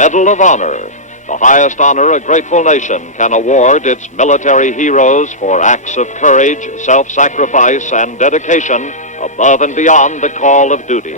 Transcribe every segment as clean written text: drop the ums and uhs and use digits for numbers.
Medal of Honor, the highest honor a grateful nation can award its military heroes for acts of courage, self-sacrifice, and dedication above and beyond the call of duty.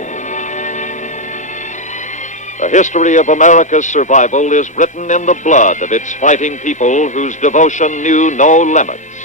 The history of America's survival is written in the blood of its fighting people whose devotion knew no limits.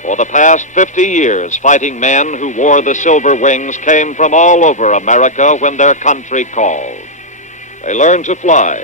For the past 50 years, fighting men who wore the silver wings came from all over America when their country called. They learned to fly,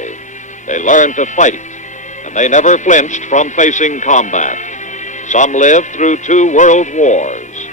they learned to fight, and they never flinched from facing combat. Some lived through 2 world wars.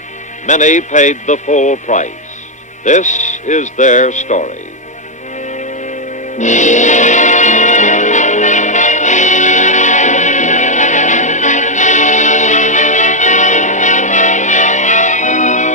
Many paid the full price. This is their story.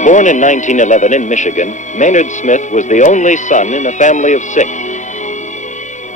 Born in 1911 in Michigan, Maynard Smith was the only son in a family of 6.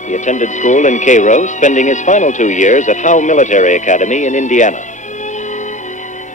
He attended school in Cairo, spending his final 2 years at Howe Military Academy in Indiana.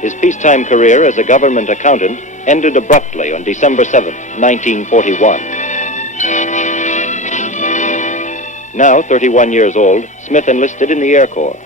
His peacetime career as a government accountant ended abruptly on December 7, 1941. Now 31 years old, Smith enlisted in the Air Corps.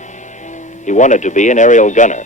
He wanted to be an aerial gunner.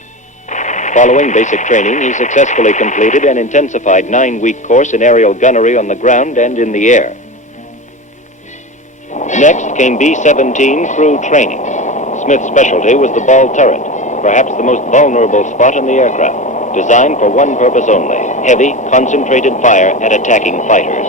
Following basic training, he successfully completed an intensified 9-week course in aerial gunnery on the ground and in the air. Next came B-17 crew training. Smith's specialty was the ball turret, perhaps the most vulnerable spot in the aircraft, designed for one purpose only: heavy, concentrated fire at attacking fighters.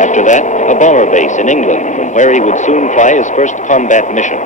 After that, a bomber base in England, from where he would soon fly his first combat mission.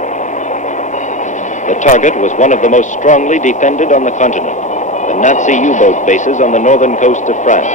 The target was one of the most strongly defended on the continent, the Nazi U-boat bases on the northern coast of France.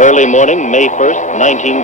Early morning, May 1st,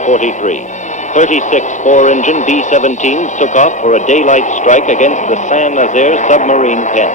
1943, 36 4-engine B-17s took off for a daylight strike against the Saint-Nazaire submarine pen.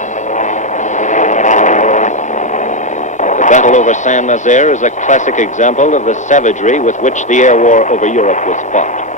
The battle over Saint-Nazaire is a classic example of the savagery with which the air war over Europe was fought.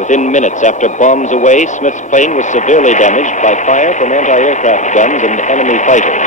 Within minutes after bombs away, Smith's plane was severely damaged by fire from anti-aircraft guns and enemy fighters.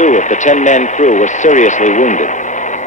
2 of the 10-man crew were seriously wounded.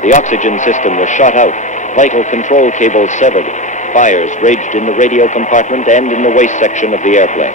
The oxygen system was shot out, vital control cables severed. Fires raged in the radio compartment and in the waist section of the airplane.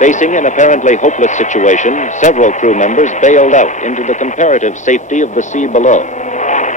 Facing an apparently hopeless situation, several crew members bailed out into the comparative safety of the sea below.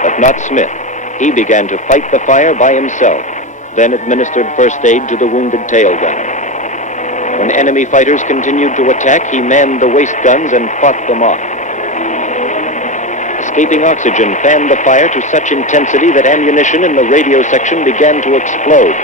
But not Smith. He began to fight the fire by himself, then administered first aid to the wounded tail gunner. When enemy fighters continued to attack, he manned the waist guns and fought them off. Escaping oxygen fanned the fire to such intensity that ammunition in the radio section began to explode.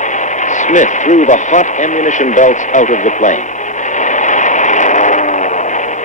Smith threw the hot ammunition belts out of the plane.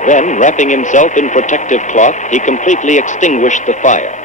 Then, wrapping himself in protective cloth, he completely extinguished the fire.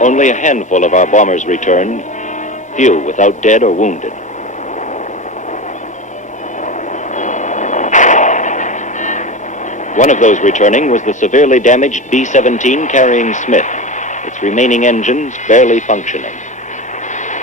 Only a handful of our bombers returned, few without dead or wounded. One of those returning was the severely damaged B-17 carrying Smith, its remaining engines barely functioning.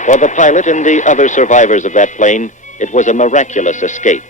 For the pilot and the other survivors of that plane, it was a miraculous escape.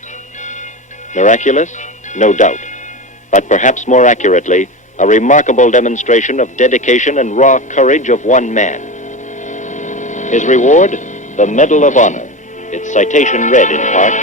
Miraculous? No doubt. But perhaps more accurately, a remarkable demonstration of dedication and raw courage of one man. His reward? The Medal of Honor. Its citation read in part,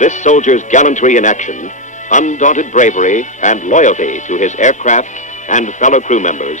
"This soldier's gallantry in action, undaunted bravery, and loyalty to his aircraft and fellow crew members,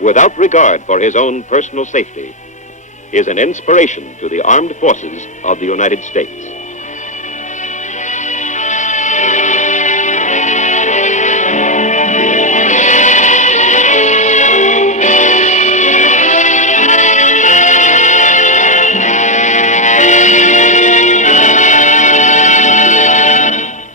without regard for his own personal safety, is an inspiration to the armed forces of the United States."